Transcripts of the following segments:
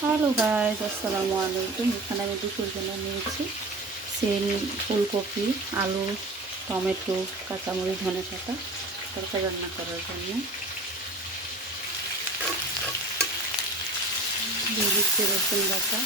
Hello guys, আসসালামু আলাইকুম। এখানে আমি দুপুর জন্য নিয়েছি সিম, ফুলকপি, আলু, টমেটো, কাঁচামরিচ, ধনেপাতা তরকারি রান্না করার জন্য দিয়ে দিচ্ছি রসুন বাটা,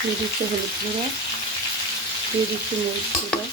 দিয়ে দিচ্ছি হলুদ গুঁড়া, দিয়ে দিচ্ছি মরিচ গুঁড়া,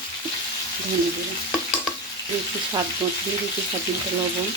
ধনে গুঁড়া, দিচ্ছি স্বাদ মতো লবণ,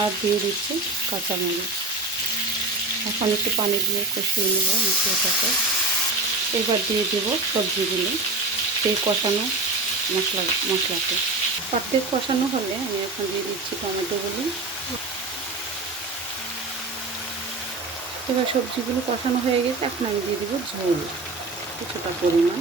আর দিয়ে দিচ্ছি কাঁচামরিচ। এখন একটু পানি দিয়ে কষিয়ে নেব মশলাটাকে। এবার দিয়ে দেব সবজিগুলো সেই কষানো মশলাতে। অর্ধেক কষানো হলে আমি এখন দিয়ে দিচ্ছি টমেটোগুলো। এবার সবজিগুলো কষানো হয়ে গেছে, এখন আমি দিয়ে দেবো ঝোল কিছুটা পরিমাণ।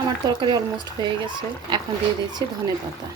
আমার তরকারি অলমোস্ট হয়ে গেছে, এখন দিয়ে দিচ্ছি ধনেপাতা।